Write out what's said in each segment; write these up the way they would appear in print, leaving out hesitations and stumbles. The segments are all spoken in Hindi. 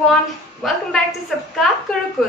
everyone, welcome back to सबका गुरुकुल।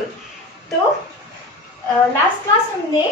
तो लास्ट क्लास हमने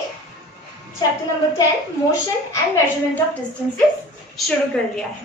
chapter number 10 motion and measurement of distances शुरू कर लिया है।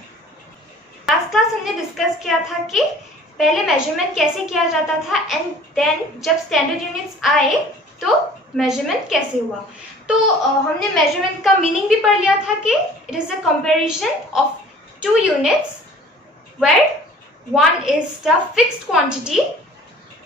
लास्ट क्लास हमने डिस्कस किया था कि पहले मेजरमेंट कैसे किया जाता था एंड देन जब स्टैंडर्ड यूनिट्स आए तो मेजरमेंट कैसे हुआ। तो हमने मेजरमेंट का मीनिंग भी पढ़ लिया था कि it is a comparison of two units where one is the fixed quantity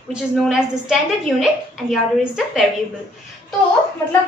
which is known as the standard unit and the other is the variable। तो मतलब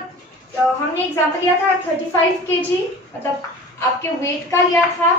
हमने एग्जाम्पल लिया था 35 kg, मतलब आपके वेट का लिया था।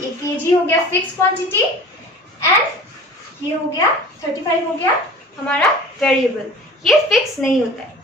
ये kg हो गया फिक्स क्वांटिटी एंड ये हो गया 35 हो गया हमारा वेरिएबल, ये फिक्स नहीं होता है,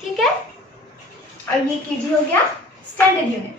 ठीक है। और ये kg हो गया स्टैंडर्ड यूनिट।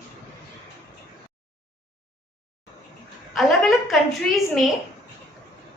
अलग अलग कंट्रीज में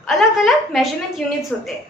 अलग अलग मेजरमेंट यूनिट्स होते हैं,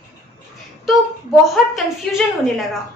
तो बहुत कंफ्यूजन होने लगा।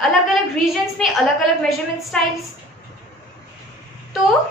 अलग अलग रीजन्स में अलग अलग मेजरमेंट स्टाइल्स। तो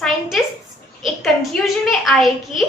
साइंटिस्ट्स एक कंक्लूजन में आए कि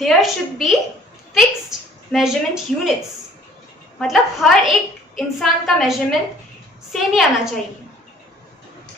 there should be fixed measurement units, मतलब हर एक इंसान का मेजरमेंट सेम ही आना चाहिए।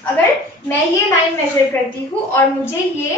अगर मैं ये लाइन मेजर करती हूँ और मुझे ये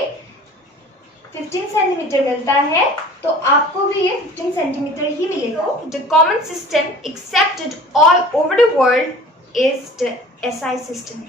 15 सेंटीमीटर मिलता है तो आपको भी ये 15 सेंटीमीटर ही मिलेगा। The common system accepted all over the world is the SI system.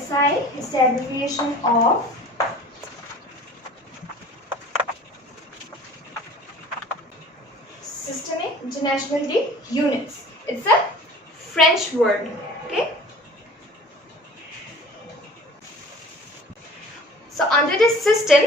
SI is the abbreviation of Systemic International Units. It's a French word, okay? So under this system,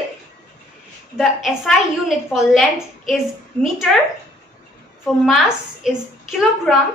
the SI unit for length is meter, for mass is kilogram,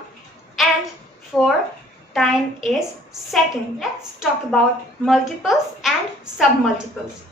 and for time is second. Let's talk about multiples and submultiples.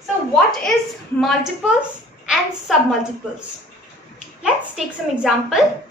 So what is multiples and submultiples? Let's take some example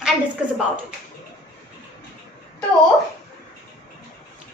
and discuss about it. तो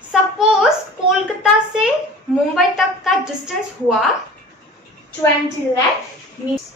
suppose कोलकाता से मुंबई तक का डिस्टेंस हुआ 20 lakh meters.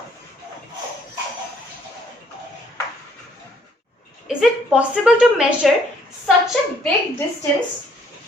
Is it possible to measure such a big distance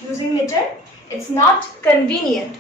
using meter? It's not convenient.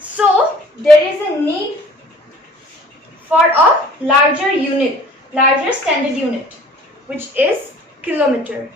So there is a need for a larger unit, larger standard unit, which is kilometer,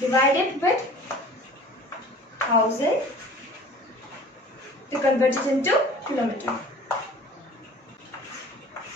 divided with 1000 to convert it into kilometer.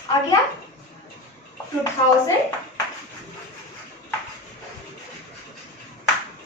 आ गया 2000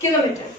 किलोमीटर।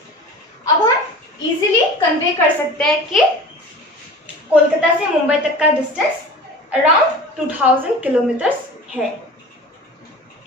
अब हम इजीली कन्वे कर सकते हैं कि कोलकाता से मुंबई तक का डिस्टेंस अराउंड 2000 किलोमीटर्स है।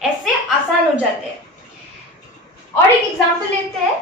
ऐसे आसान हो जाते हैं। और एक एग्जांपल लेते हैं।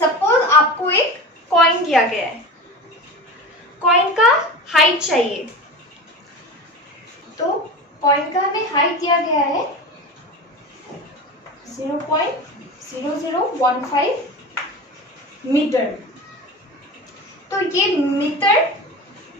सपोज आपको एक कॉइन दिया गया है, कॉइन का हाइट चाहिए, तो कॉइन का हमें हाइट दिया गया है 0.0015 मीटर। तो ये मीटर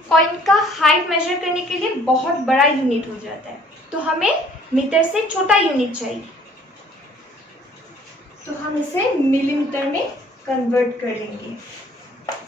कॉइन का हाइट मेजर करने के लिए बहुत बड़ा यूनिट हो जाता है, तो हमें मीटर से छोटा यूनिट चाहिए, तो हम इसे मिलीमीटर में कन्वर्ट कर लेंगे।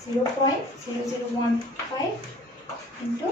0.0015 इंटू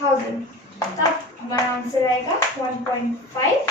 1000, तब हमारा आंसर आएगा 1.5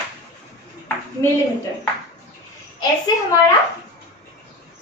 मिलीमीटर। ऐसे हमारा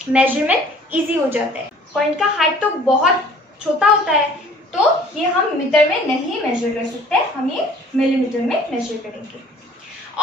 मेजरमेंट इजी हो जाता है। कॉइन का हाइट तो बहुत छोटा होता है, तो ये हम मीटर में नहीं मेजर कर सकते, हम ये मिलीमीटर में मेजर करेंगे।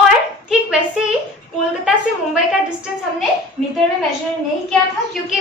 और ठीक वैसे ही कोलकाता से मुंबई का डिस्टेंस हमने मीटर में मेजर नहीं किया था, क्योंकि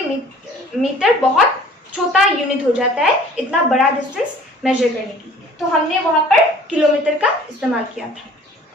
मीटर बहुत छोटा यूनिट हो जाता है इतना बड़ा डिस्टेंस मेजर करने के लिए, तो हमने वहाँ पर किलोमीटर का इस्तेमाल किया था।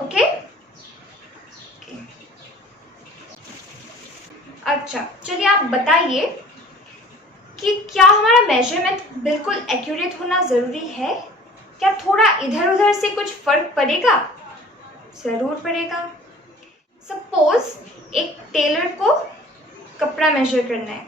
ओके अच्छा, चलिए आप बताइए कि क्या हमारा मेजरमेंट बिल्कुल एक्यूरेट होना ज़रूरी है? क्या थोड़ा इधर उधर से कुछ फ़र्क पड़ेगा? ज़रूर पड़ेगा। सपोज एक टेलर को कपड़ा मेजर करना है,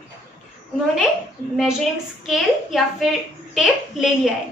उन्होंने मेजरिंग स्केल या फिर टेप ले लिया है,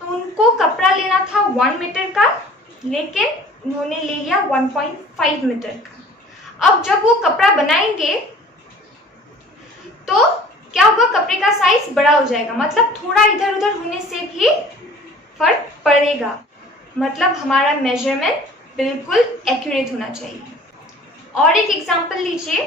तो उनको कपड़ा लेना था 1 मीटर का, लेकिन उन्होंने ले लिया 1.5 मीटर का। अब जब वो कपड़ा बनाएंगे तो क्या होगा, कपड़े का साइज बड़ा हो जाएगा, मतलब थोड़ा इधर उधर होने से भी फर्क पड़ेगा। मतलब हमारा मेजरमेंट बिल्कुल एक्यूरेट होना चाहिए। और एक एग्जांपल लीजिए,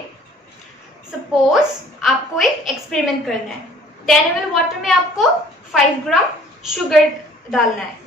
सपोज आपको एक एक्सपेरिमेंट करना है। 10 ml वाटर में आपको 5 ग्राम शुगर डालना है,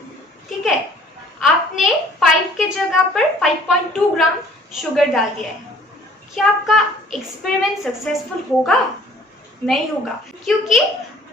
ठीक है। आपने 5 के जगह पर 5.2 ग्राम शुगर डाल दिया है। क्या आपका एक्सपेरिमेंट सक्सेसफुल होगा? नहीं होगा, क्योंकि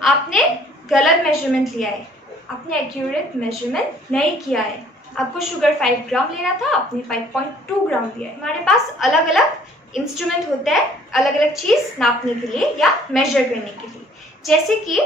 आपने गलत मेजरमेंट लिया है, आपने एक्यूरेट मेजरमेंट नहीं किया है। आपको शुगर 5 ग्राम लेना था, आपने 5.2 ग्राम लिया है। हमारे पास अलग अलग इंस्ट्रूमेंट होते हैं अलग अलग चीज़ नापने के लिए या मेजर करने के लिए, जैसे कि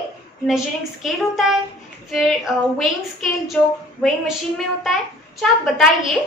मेजरिंग स्केल होता है, फिर वेइंग स्केल जो वेइंग मशीन में होता है। अच्छा, आप बताइए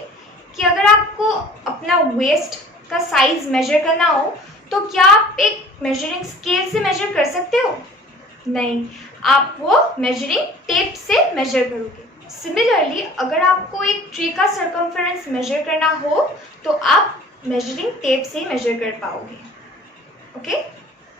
कि अगर आपको अपना वेस्ट का साइज मेजर करना हो तो क्या आप एक मेजरिंग स्केल से मेजर कर सकते हो? नहीं, आप वो मेजरिंग टेप से मेजर करोगे। सिमिलरली अगर आपको एक ट्री का सर्कमफेरेंस मेजर करना हो तो आप मेजरिंग टेप से मेजर कर पाओगे।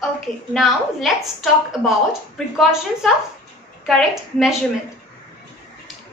Okay, now let's talk about precautions of correct measurement.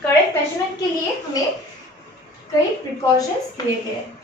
Correct measurement के लिए हमें कई प्रिकॉशंस दिए गए हैं।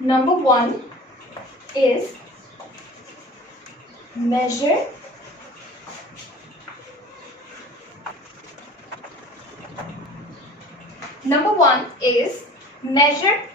Number 1 is measure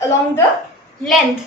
along the length.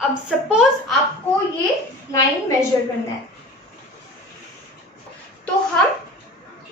अब सपोज आपको ये लाइन मेजर करना है, तो हम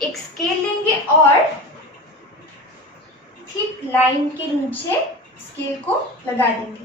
एक स्केल लेंगे और ठीक लाइन के नीचे स्केल को लगा देंगे।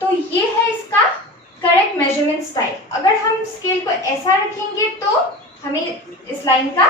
तो ये है इसका करेक्ट मेजरमेंट स्टाइल। अगर हम स्केल को ऐसा रखेंगे तो हमें इस लाइन का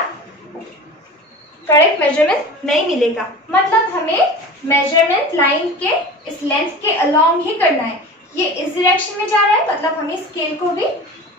करेक्ट मेजरमेंट नहीं मिलेगा। मतलब हमें मेजरमेंट लाइन के इस लेंथ के अलोंग ही करना है। ये इस डायरेक्शन में जा रहा है, मतलब हमें स्केल को भी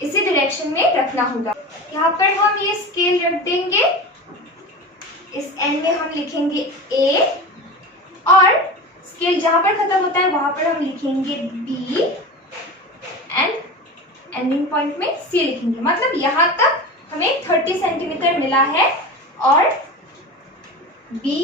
इसी डायरेक्शन में रखना होगा। यहाँ पर हम ये स्केल रख देंगे, इस एंड में हम लिखेंगे A और स्केल जहां पर खत्म होता है वहां पर हम लिखेंगे B एंड एंडिंग पॉइंट में C लिखेंगे। मतलब यहाँ तक हमें 30 सेंटीमीटर मिला है और B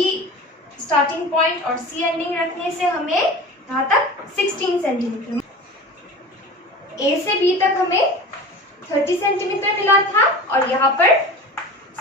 स्टार्टिंग पॉइंट और C एंडिंग रखने से हमें यहाँ तक 16 सेंटीमीटर। A से B तक हमें 30 सेंटीमीटर मिला था और यहाँ पर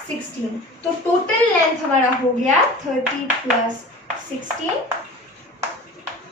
16, तो टोटल लेंथ हमारा हो गया 30 प्लस 16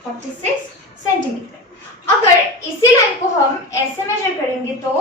46 सेंटीमीटर। अगर इसी लाइन को हम ऐसे मेजर करेंगे तो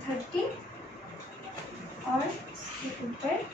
30 और इसके ऊपर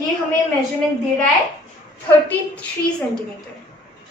ये हमें मेजरमेंट दे रहा है 33 सेंटीमीटर।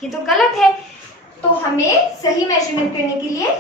ये तो गलत है, तो हमें सही मेजरमेंट करने के लिए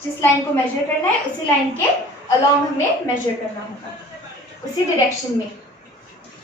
जिस लाइन को मेजर करना है उसी लाइन के अलोंग हमें मेजर करना होगा, उसी डायरेक्शन में।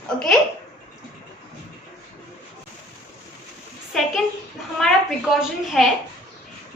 ओके, सेकंड हमारा प्रिकॉशन है,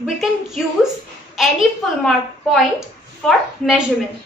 we can use any full mark point for measurement.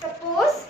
Suppose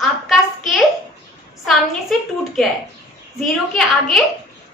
आपका स्केल सामने से टूट गया है, 0 के आगे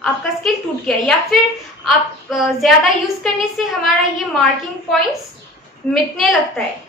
आपका स्केल टूट गया है, या फिर आप ज़्यादा यूज़ करने से हमारा ये मार्किंग पॉइंट्स मिटने लगता है।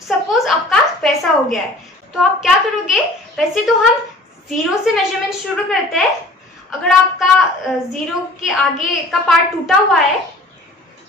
सपोज आपका वैसा हो गया है, तो आप क्या करोगे? वैसे तो हम 0 से मेजरमेंट शुरू करते हैं। अगर आपका 0 के आगे का पार्ट टूटा हुआ है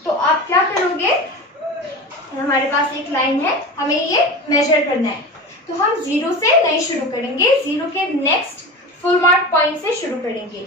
तो आप क्या करोगे? हमारे पास एक लाइन है, हमें ये मेजर करना है, तो हम 0 से नहीं शुरू करेंगे, 0 के नेक्स्ट फुल मार्क पॉइंट से शुरू करेंगे।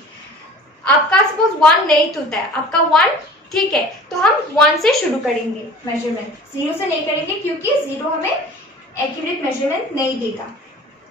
आपका सपोज 1 नहीं टूटा है, आपका 1 ठीक है, तो हम 1 से शुरू करेंगे मेजरमेंट, 0 से नहीं करेंगे क्योंकि 0 हमें एक्यूरेट मेजरमेंट नहीं देगा।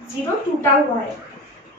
0 टूटा हुआ है,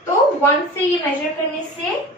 तो 1 से ये मेजर करने से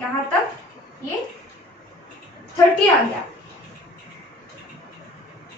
यहाँ तक ये 30 आ गया।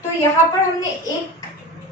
तो यहाँ पर हमने एक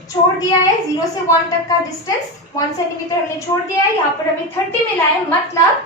छोड़ दिया है, 0 से 1 तक का डिस्टेंस 1 सेंटीमीटर हमने छोड़ दिया है, यहाँ पर हमें 30 मिला है, मतलब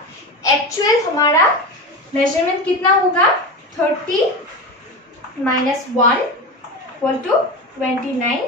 एक्चुअल हमारा मेजरमेंट कितना होगा, 30 माइनस 1 इक्वल टू 29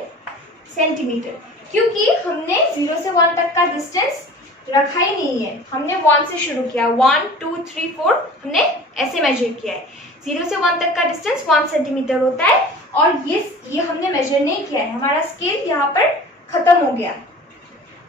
सेंटीमीटर, क्योंकि हमने 0 से 1 तक का डिस्टेंस रखा ही नहीं है, हमने 1 से शुरू किया, 1 2 3 4 हमने ऐसे मेजर किया है। 0 से 1 तक का डिस्टेंस 1 सेंटीमीटर होता है, और ये हमने मेजर नहीं किया है, हमारा स्केल यहाँ पर खत्म हो गया,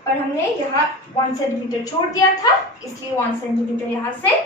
और हमने यहाँ 1 सेंटीमीटर छोड़ दिया था, इसलिए 1 सेंटीमीटर यहाँ से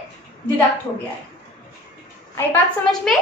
डिडक्ट हो गया है। आई बात समझ में?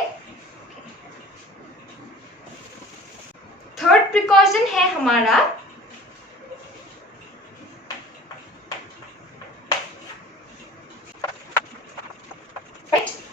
थर्ड प्रिकॉशन है हमारा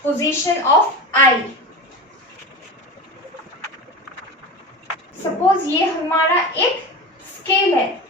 पोजीशन ऑफ आई। सपोज ये हमारा एक स्केल है,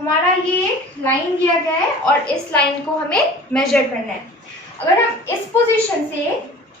हमारा ये एक लाइन दिया गया है और इस लाइन को हमें मेजर करना है। अगर हम इस पोजीशन से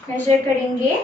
मेजर करेंगे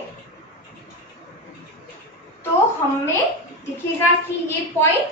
तो हमें दिखेगा कि ये पॉइंट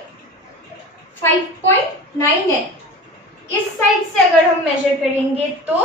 5.9 है। इस साइड से अगर हम मेजर करेंगे तो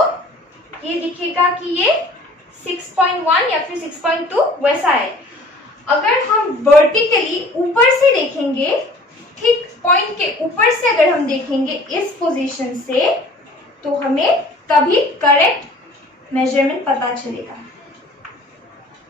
ये दिखेगा कि ये 6.1 या फिर 6.2 वैसा है। अगर हम वर्टिकली ऊपर से देखेंगे, ठीक पॉइंट के ऊपर से अगर हम देखेंगे इस पोजीशन से, तो हमें तभी करेक्ट मेजरमेंट पता चलेगा।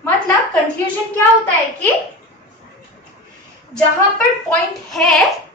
मतलब कंक्लूजन क्या होता है कि जहां पर पॉइंट है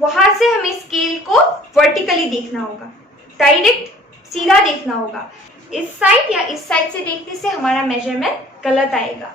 वहां से हमें स्केल को वर्टिकली देखना होगा, डायरेक्ट सीधा देखना होगा। इस साइड या इस साइड से देखने से हमारा मेजरमेंट गलत आएगा,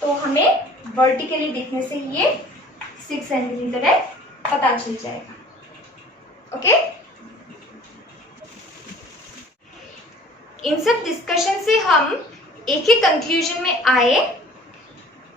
तो हमें वर्टिकली देखने से ये 6 सेंटीमीटर है पता चल जाएगा। ओके, इन सब डिस्कशन से हम एक ही कंक्लूजन में आए,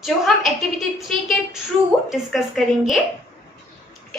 जो हम एक्टिविटी 3 के थ्रू डिस्कस करेंगे।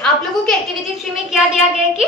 आप लोगों के एक्टिविटी 3 में क्या दिया गया है कि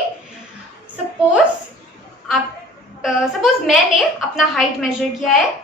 सपोज मैंने अपना हाइट मेजर किया है,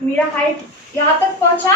मेरा हाइट यहाँ तक पहुंचा,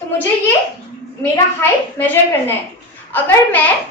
तो मुझे ये मेरा हाइट मेजर करना है। अगर मैं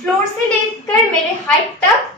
फ्लोर से लेकर मेरे हाइट तक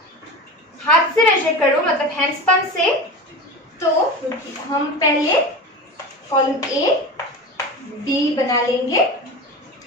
हाथ से मेजर करूं, मतलब हैंडस्पन से, तो हम पहले कॉलम ए बी बना लेंगे।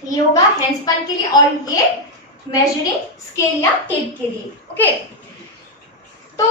ये होगा हैंडस्पन के लिए और ये मेजरिंग स्केल या टेप के लिए। ओके, तो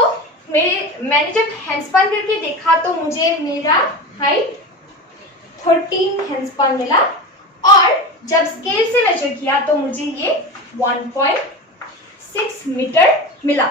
मैंने जब हैंडस्पन करके देखा तो मुझे मेरा हाइट 13 हैंडस्पन मिला, और जब स्केल से मेजर किया तो मुझे ये 1.6 मीटर मिला।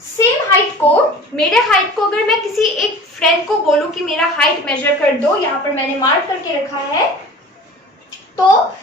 सेम हाइट को, मेरे हाइट को अगर मैं किसी एक फ्रेंड को बोलूं कि मेरा हाइट मेजर कर दो, यहाँ पर मैंने मार्क करके रखा है, तो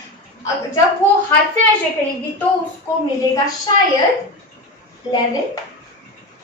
जब वो हाथ से मेजर करेगी तो उसको मिलेगा शायद 11,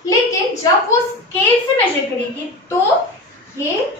लेकिन जब वो स्केल से मेजर करेगी तो ये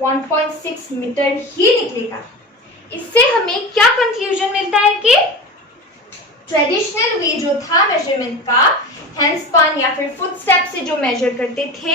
1.6 मीटर ही निकलेगा। इससे हमें क्या कंक्लूजन मिलता है कि ट्रेडिशनल वे जो था मेजरमेंट का, हैंडस्पन या फिर फुटस्टेप से जो मेजर करते थे,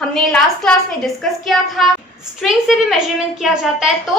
हमने लास्ट क्लास में डिस्कस किया था, स्ट्रिंग से भी मेजरमेंट किया जाता है, तो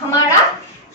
हमारा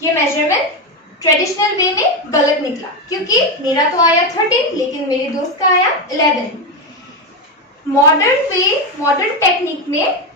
ये मेजरमेंट ट्रेडिशनल वे में गलत निकला, क्योंकि मेरा तो आया 13 लेकिन मेरे दोस्त का आया 11। मॉडर्न टेक्निक में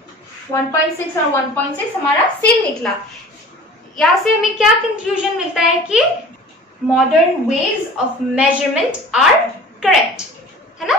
1.6 और 1.6 हमारा सेम निकला। यहाँ से हमें क्या कंक्लूजन मिलता है कि modern ways of measurement are correct, है ना।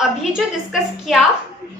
अभी जो डिस्कस किया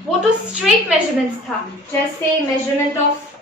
वो तो स्ट्रेट मेजरमेंट्स था, जैसे measurement of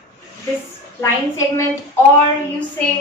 this line segment और यू से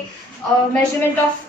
मेजरमेंट ऑफ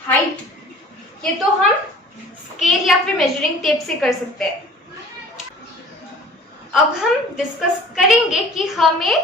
हाइट, ये तो हम स्केल या फिर मेजरिंग टेप से कर सकते हैं। अब हम डिस्कस करेंगे कि हमें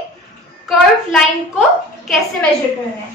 कर्व लाइन को कैसे मेजर करना है।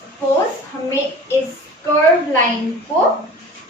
सपोज हमें इस कर्व लाइन को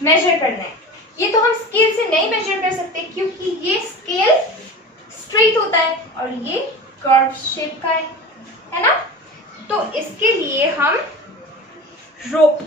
मेजर करना है, ये तो हम स्केल से नहीं मेजर कर सकते क्योंकि ये स्केल स्ट्रेट होता है और ये कर्व शेप का है ना। तो इसके लिए हम रोप,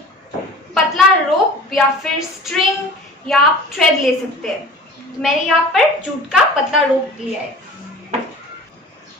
पतला रोप या फिर स्ट्रिंग या आप थ्रेड ले सकते हैं। तो मैंने यहाँ पर जूट का पतला रोप लिया है।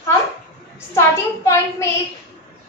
हम स्टार्टिंग पॉइंट में एक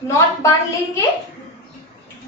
नॉट बांध लेंगे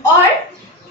और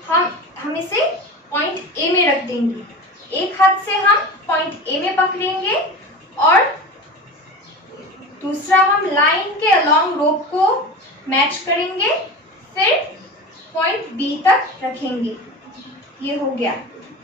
हम इसे पॉइंट ए में रख देंगे। एक हाथ से हम पॉइंट ए में पकड़ेंगे और दूसरा हम लाइन के अलोंग रोप को मैच करेंगे, फिर पॉइंट बी तक रखेंगे। ये हो गया,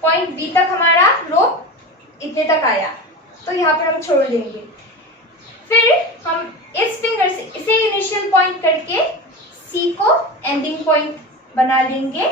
पॉइंट बी तक हमारा रोप इतने तक आया, तो यहाँ पर हम छोड़ देंगे। फिर हम इस फिंगर से इसे इनिशियल पॉइंट करके सी को एंडिंग पॉइंट बना लेंगे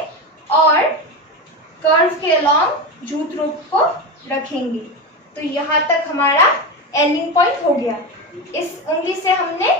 और कर्व के अलोंग जूट रोप को रखेंगे। तो यहाँ तक हमारा एंडिंग पॉइंट हो गया। इस उंगली से हमने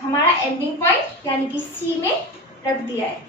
हमारा एंडिंग पॉइंट यानी कि सी में रख दिया है।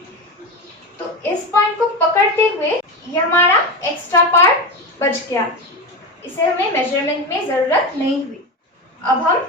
तो इस पॉइंट को पकड़ते हुए ये हमारा एक्स्ट्रा पार्ट बच गया, इसे हमें मेजरमेंट में ज़रूरत नहीं हुई। अब हम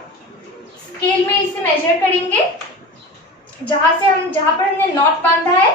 स्केल में इसे मेजर करेंगे। जहाँ पर हमने नॉट बांधा है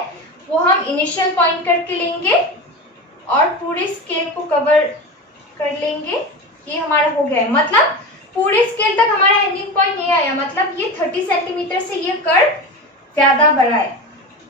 वो हम इनिशियल पॉइंट करके लेंगे और पूरे स्केल को कवर कर लेंगे। ये हमारा हो गया है, मतलब पूरे स्केल तक हमारा एंडिंग पॉइंट नहीं आया, मतलब ये 30 सेंटीमीटर से ये कर्व ज़्यादा बड़ा है,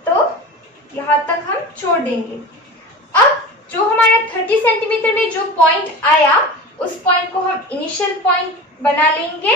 तो यहाँ तक हम छोड़ देंगे। अब जो हमारा 30 सेंटीमीटर में जो पॉइंट आया उस पॉइंट को हम इनिशियल पॉइंट बना लेंगे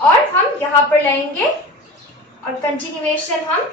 और हम यहाँ पर लाएंगे और कंटिन्यूएशन हम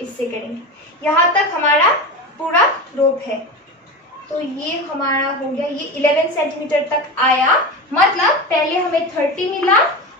इससे करेंगे। यहाँ तक हमारा पूरा रोप है। तो ये हमारा हो गया, ये 11 सेंटीमीटर तक आया, मतलब पहले हमें 30 मिला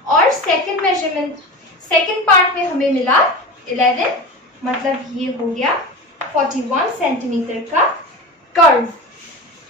और सेकंड पार्ट में हमें मिला 11, मतलब ये हो गया 41 सेंटीमीटर का कर्व।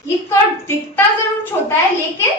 ये कर्व दिखता जरूर छोटा है, लेकिन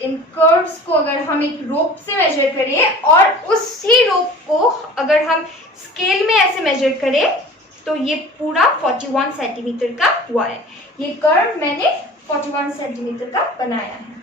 इन कर्व्स को अगर हम एक रोप से मेजर करें और उसी रोप को अगर हम स्केल में ऐसे मेजर करें तो ये पूरा 41 सेंटीमीटर का हुआ है। ये कर्व मैंने 41 सेंटीमीटर का बनाया है।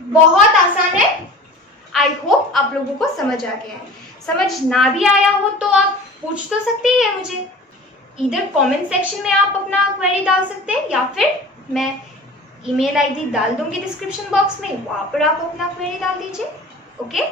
बहुत आसान है। आई होप आप लोगों को समझ आ गया है। समझ ना भी आया हो तो आप पूछ तो सकते ही है मुझे। इधर कमेंट सेक्शन में आप अपना क्वेरी डाल सकते हैं या फिर मैं ईमेल आईडी डाल दूंगी डिस्क्रिप्शन बॉक्स में, वहां पर आप अपना क्वेरी डाल दीजिए। ओके,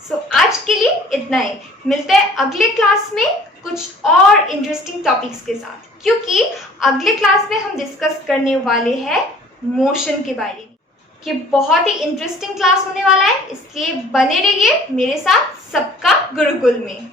सो आज के लिए इतना ही। मिलते हैं अगले क्लास में कुछ और इंटरेस्टिंग टॉपिक्स के साथ, क्योंकि अगले क्लास में हम डिस्कस करने वाले हैं मोशन के बारे में। ये बहुत ही इंटरेस्टिंग क्लास होने वाला है, इसलिए बने रहिए मेरे साथ सबका गुरुकुल में।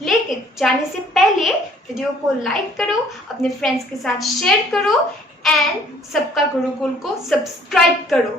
लेकिन जाने से पहले वीडियो को लाइक करो, अपने फ्रेंड्स के साथ शेयर करो एंड सबका गुरुकुल को सब्सक्राइब करो।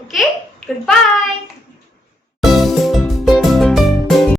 Okay, good bye.